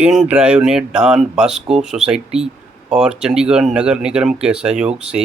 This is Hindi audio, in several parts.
इन ड्राइव ने डॉन बॉस्को सोसाइटी और चंडीगढ़ नगर निगम के सहयोग से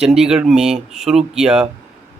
चंडीगढ़ में शुरू किया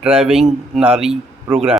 ड्राइविंग नारी प्रोग्राम।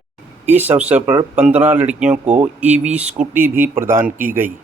इस अवसर पर 15 लड़कियों को ईवी स्कूटी भी प्रदान की गई।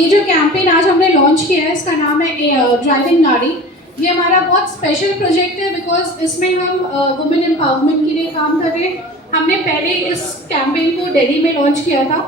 ये जो कैंपेन आज हमने लॉन्च किया है इसका नाम है ड्राइविंग नारी। ये हमारा बहुत स्पेशल प्रोजेक्ट है बिकॉज इसमें हम वुमेन एम्पावरमेंट के लिए काम कर रहे हैं। हमने पहले इस कैंपेन को दिल्ली में लॉन्च किया था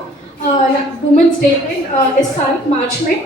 वुमेंस डे पे इस साल मार्च में,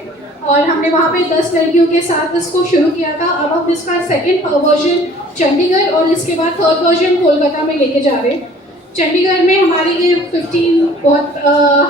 और हमने वहाँ पे 10 लड़कियों के साथ इसको शुरू किया था। अब हम इसका सेकेंड वर्जन चंडीगढ़ और इसके बाद थर्ड वर्जन कोलकाता में लेके जा रहे हैं। चंडीगढ़ में हमारी ये 15 बहुत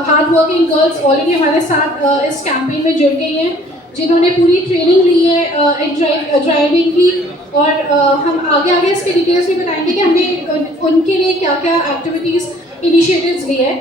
हार्ड वर्किंग गर्ल्स ऑलरेडी हमारे साथ इस कैंपेन में जुड़ गई हैं, जिन्होंने पूरी ट्रेनिंग ली है ड्राइविंग की। और हम आगे आगे इसके डिटेल्स भी बताएंगे कि हमने उनके लिए क्या क्या एक्टिविटीज़ इनिशिएटिव्स लिए हैं।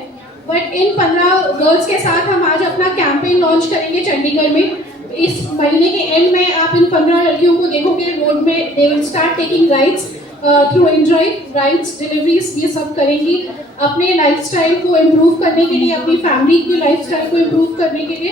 बट इन 15 गर्ल्स के साथ हम आज अपना कैंपेन लॉन्च करेंगे चंडीगढ़ में। इस महीने के एंड में आप इन 15 लड़कियों को देखोगे रोड में, they will start taking rides through inDrive, rides, deliveries, ये सब करेंगी अपने लाइफस्टाइल को इम्प्रूव करने के लिए, अपनी फैमिली की लाइफस्टाइल को इम्प्रूव करने के लिए।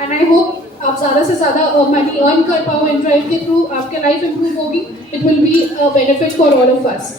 एंड आई होप आप ज़्यादा से ज़्यादा मनी अर्न कर पाओ इनड्राइव के थ्रू, आपके लाइफ इम्प्रूव होगी। It will be a benefit for all of us.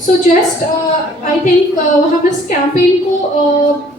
So just I think हम इस कैंपेन को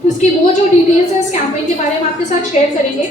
उसकी वो जो डिटेल्स है इस कैंपेन के बारे में आपके साथ शेयर करेंगे।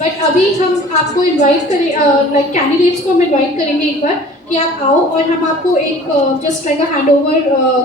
बट अभी हम आपको इनवाइट करें, लाइक कैंडिडेट्स को हम इनवाइट करेंगे एक बार कि आप आओ और हम आपको एक जस्ट लाइक हैंड ओवर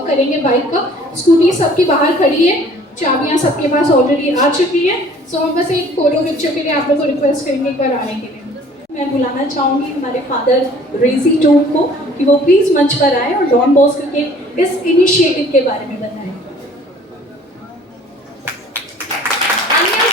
करेंगे बाइक का। स्कूटी सबकी बाहर खड़ी है, चाबियां सबके पास ऑलरेडी आ चुकी हैं। सो हम बस एक फोटो पिक्चर के लिए आप लोगों को रिक्वेस्ट करेंगे एक बार आने के लिए। मैं बुलाना चाहूँगी हमारे फादर रेजी टोम को कि वो प्लीज़ मंच पर आए और डॉन बॉस्को के इस इनिशिएटिव के बारे में बताएं।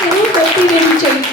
जरूर बढ़ती रहनी चाहिए।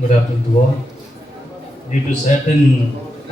Good afternoon to all. Due to certain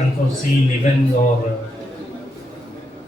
unforeseen events or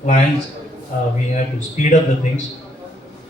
plans, we have to speed up the things.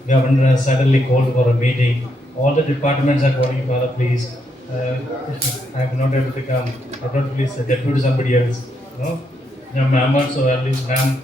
Governor has suddenly called for a meeting. All the departments are calling, Father, please. I am not able to come. I thought, please depute somebody else. No, ma'am also early. Ma'am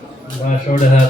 showed her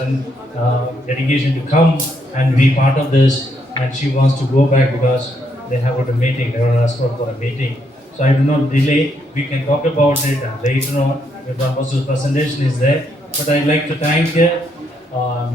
dedication to come and be part of this, and she wants to go back because they have got a meeting. They want to ask for a meeting. So I do not delay. We can talk about it later on. The Professor's presentation is there. But I'd like to thank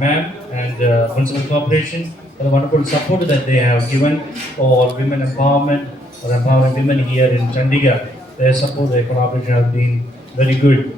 ma'am and Municipal Corporation for the wonderful support that they have given for women empowerment or empowering women here in Chandigarh. Their support, their collaboration has been very good.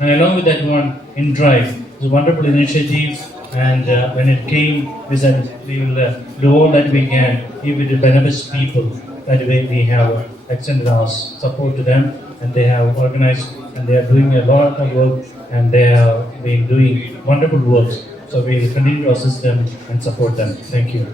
And along with that one, InDrive, it's a wonderful initiative. And when it came, we said we will do all that we can if it benefits people. That way we have extended our support to them, and they have organized and they are doing a lot of work, and they have been doing wonderful works. So we will continue to assist them and support them. Thank you.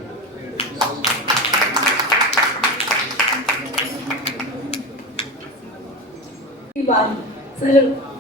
Sir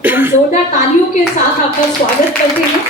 हम जोरदार तालियों के साथ आपका स्वागत करते हैं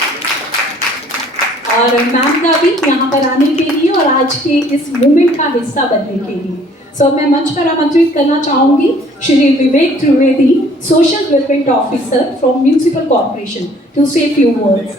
और मैम का भी यहाँ पर आने के लिए और आज के इस मूवमेंट का हिस्सा बनने के लिए। सो मैं मंच पर आमंत्रित करना चाहूँगी Shri Vivek Trivedi, social development officer from municipal corporation, to say few words.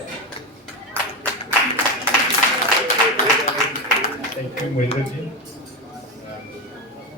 Thank you, Mohinder ji.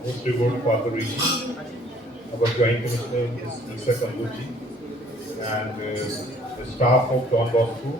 Most reward for the region. Our Joint Commissioner is Lisa Kambuji, and the staff of Don Bosco,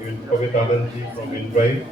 even Pavit Anand ji from InDrive.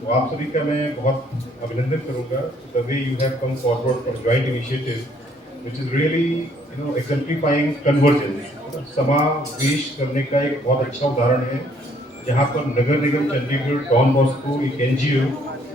तो आप सभी का मैं बहुत अभिनंदन करूँगा the way you have come forward for joint initiative, which is really exemplifying convergence. समावेश करने का एक बहुत अच्छा उदाहरण है जहाँ पर नगर निगम चंडीगढ़, डॉन बॉस्को, एक NGO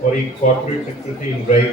और एक कॉर्पोरेट सेक्टर थे InDrive,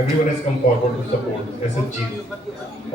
everyone has come forward to support SHG।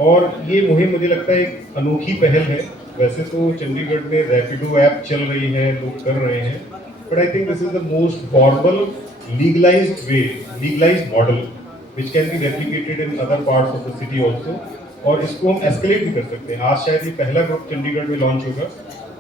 और ये मुहिम मुझे लगता है एक अनोखी पहल है। वैसे तो चंडीगढ़ में रैपिडो ऐप चल रही है, लोग कर रहे हैं, but I think this is the most formal legalised way, legalised model which can be replicated in other parts of the city also, और इसको हम एस्केलेट भी कर सकते हैं। आज शायद ये पहला ग्रुप चंडीगढ़ में लॉन्च होगा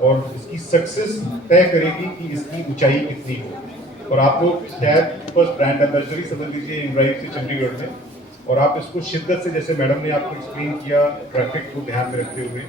और इसकी सक्सेस तय करेगी कि इसकी ऊंचाई कितनी हो। और आप लोग शायद फर्स्ट ब्रांड एम्बेसडर ही समझ लीजिए InDrive से चंडीगढ़ में, और आप इसको शिद्दत से, जैसे मैडम ने आपको एक्सप्लेन किया, ट्रैफिक को ध्यान में रखते हुए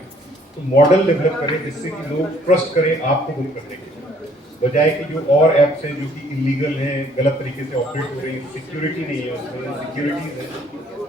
तो मॉडल डेवलप करें जिससे कि लोग ट्रस्ट करें आपको बुक करने के लिए। बजाय कि जो और ऐप्स हैं जो कि इलीगल हैं, गलत तरीके से ऑपरेट हो रही हैं, सिक्योरिटी नहीं है उसमें, सिक्योरिटीज़ है,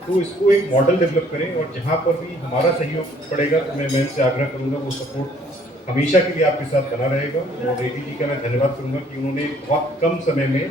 तो इसको एक मॉडल डेवलप करें और जहाँ पर भी हमारा सहयोग पड़ेगा तो मैं से आग्रह करूँगा वो सपोर्ट हमेशा के लिए आपके साथ बना रहेगा। और रेड्डी जी का मैं धन्यवाद करूँगा कि उन्होंने बहुत कम समय में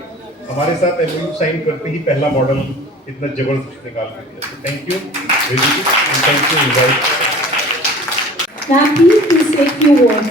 हमारे साथ MOU साइन करते ही पहला मॉडल इतना जबरदस्त निकाल कर दिया। तो thank you Reddy ji, thank you invite. Now please say few words.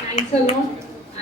Thanks a lot,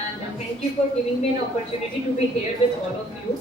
and thank you for giving me an opportunity to be here with all of you.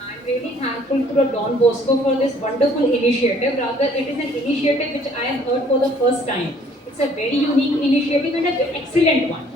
I'm really thankful to Don Bosco for this wonderful initiative. Rather, it is an initiative which I have heard for the first time. It's a very unique initiative and an excellent one.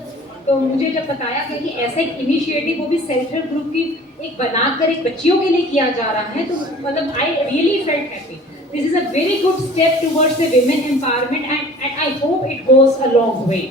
तो मुझे जब बताया गया कि ऐसा एक इनिशिएटिव वो भी सेल्फ हेल्प ग्रुप की एक बनाकर एक बच्चियों के लिए किया जा रहा है, तो मतलब I really felt happy. This is a very good step towards the women empowerment, and I hope it goes a long way.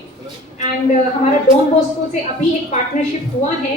And हमारा डॉन बॉस्को से अभी एक पार्टनरशिप हुआ है,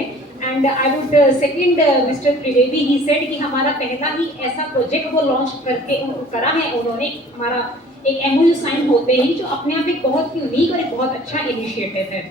and I would second Mr. Trivedi. He said कि हमारा पहला ही ऐसा प्रोजेक्ट वो लॉन्च करके करा है उन्होंने, हमारा एक MOU साइन होते ही, जो अपने आप एक बहुत यूनिक और एक बहुत अच्छा इनिशिएटिव है.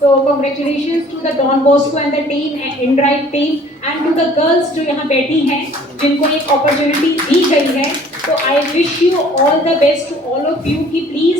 So congratulations to the Don Bosco and the team and InDrive team, and to the girls जो यहाँ बैठी हैं जिनको एक अपॉर्चुनिटी दी गई है. तो I wish you all the best to all of you कि प्लीज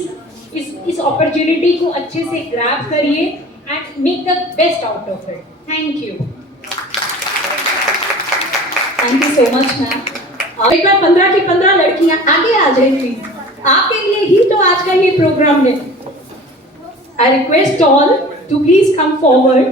इस अपॉर्चुनिटी को अच्छे से ग्रैब करिए and make the best out of it. Thank you. Thank you so much ma'am. एक बार 15 की 15 लड़कियां आगे आ जाए प्लीज. आपके लिए ही तो आज का ये प्रोग्राम है. I request all to please come forward.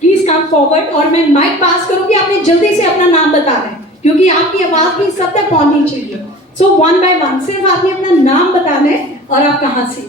Please come forward. और मैं माइक पास करूंगी, आपने जल्दी से अपना नाम बताना है क्योंकि आपकी आवाज भी सब तक पहुंचनी चाहिए. So one by one सिर्फ आपने अपना नाम बताना है और आप कहाँ से.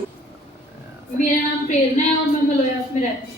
मेरा नाम प्रेरणा है और मैं मलोया में रहती हूँ.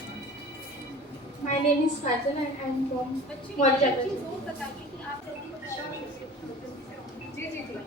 My name is Fazal and I am from Mojapur.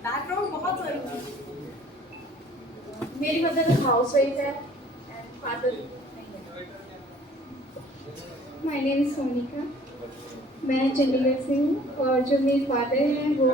Background बहुत जरूरी है. मेरी मदर हाउस वाइफ है and father. My name is Sonika. मैं चंडीगढ़ से हूँ और जो मेरे फादर हैं वो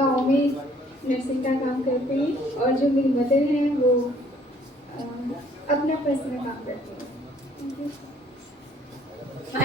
गांव में नर्सिंग का काम करते हैं और जो मेरी मदर हैं वो अपना पर्सनल काम करते हैं.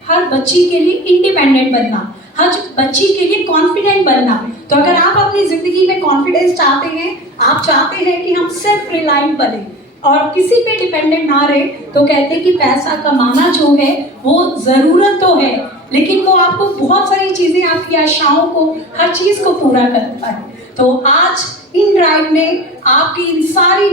हर बच्ची के लिए इंडिपेंडेंट बनना, हर बच्ची के लिए कॉन्फिडेंट बनना. तो अगर आप अपनी जिंदगी में कॉन्फिडेंस चाहते हैं, आप चाहते हैं कि हम सेल्फ रिलायंट बने और किसी पे डिपेंडेंट ना रहे, तो कहते हैं कि पैसा कमाना जो है वो ज़रूरत तो है, लेकिन वो आपको बहुत सारी चीज़ें, आपकी आशाओं को, हर चीज़ को पूरा करता है. तो आज InDrive ने आपकी इन सारी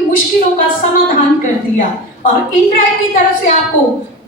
मुश्किलों का समाधान कर दिया और InDrive की तरफ से आपको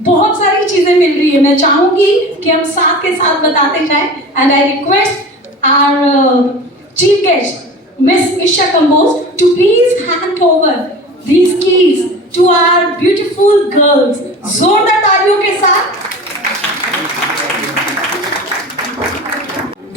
बहुत सारी चीजें मिल रही है. मैं चाहूंगी कि हम साथ के साथ बताते जाएं. And I request our chief guest miss Esha Kamboj to please hand over these keys to our beautiful girls. जोरदार तालियों के साथ.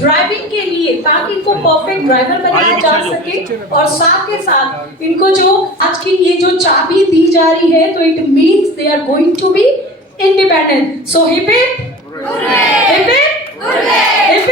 ड्राइविंग के लिए ताकि इनको परफेक्ट ड्राइवर बनाया जा सके और साथ के साथ इनको जो आज की ये जो चाबी दी जा रही है, तो it means they are going to be independent. So hip hip hurray, hip hip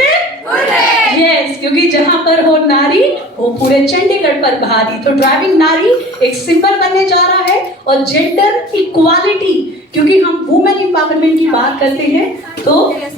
hurray. Yes, क्योंकि जहां पर हो नारी वो पूरे चंडीगढ़ पर भारी. तो ड्राइविंग नारी एक सिंबल बनने जा रहा है और जेंडर इक्वालिटी, क्योंकि हम वुमेन एम्पावरमेंट की बात करते हैं तो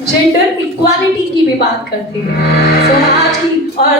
जेंडर इक्वालिटी की भी बात करते हैं. तो आज की और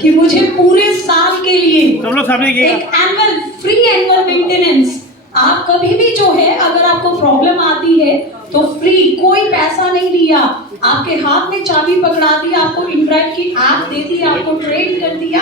कि मुझे पूरे साल के लिए एक एनुअल फ्री एनुअल मेंटेनेंस, आप कभी भी जो है अगर आपको प्रॉब्लम आती है तो फ्री, कोई पैसा नहीं लिया, आपके हाथ में चाबी पकड़ा दी, आपको InDrive की ऐप दे दी, आपको ट्रेन कर दिया.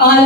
और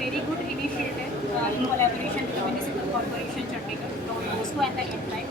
Very good initiative in collaboration with the Municipal Corporation Chandigarh, Don Bosco and the InDrive,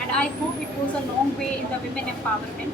and I hope it goes a long way in the women empowerment.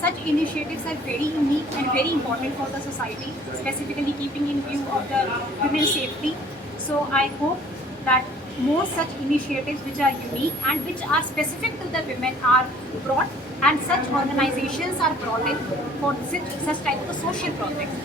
Such initiatives are very unique and very important for the society, specifically keeping in view of the women's safety. So I hope that more such initiatives which are unique and which are specific to the women are brought, and such organizations are brought in for such type of social projects.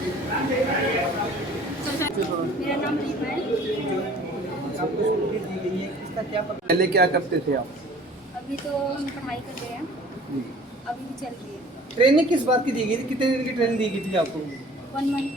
मेरा नाम रीमा है। पहले क्या करते थे आप? अभी तो हम पढ़ाई कर रहे हैं, अभी भी चल रही है। ट्रेनिंग किस बात की दी गई थी? कितने दिन की ट्रेनिंग दी गई थी आपको? 1 मंथ।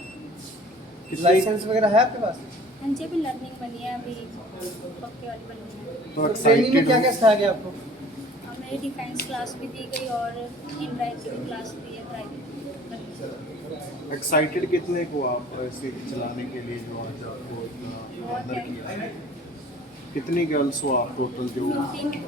लाइसेंस वगैरह है आपके पास? हाँ जी, अभी लर्निंग बनी है, अभी पक्के वाली बनी है। तो ट्रेनिंग में क्या क्या सिखाया गया आपको? हमें डिफेंस क्लास भी दी गई और इन ड्राइव की भी क्लास दी है, ड्राइविंग। एक्साइटेड कितने को आप ऐसे चलाने के लिए जो आज आपको इतना ऑनर किया? कितनी गर्ल्स हो आप टोटल जो? 15।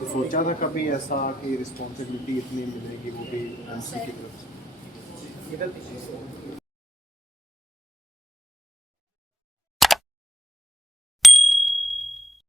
तो सोचा था कभी ऐसा कि रिस्पॉन्सिबिलिटी इतनी मिलेगी वो भी एमसी की तरफ से?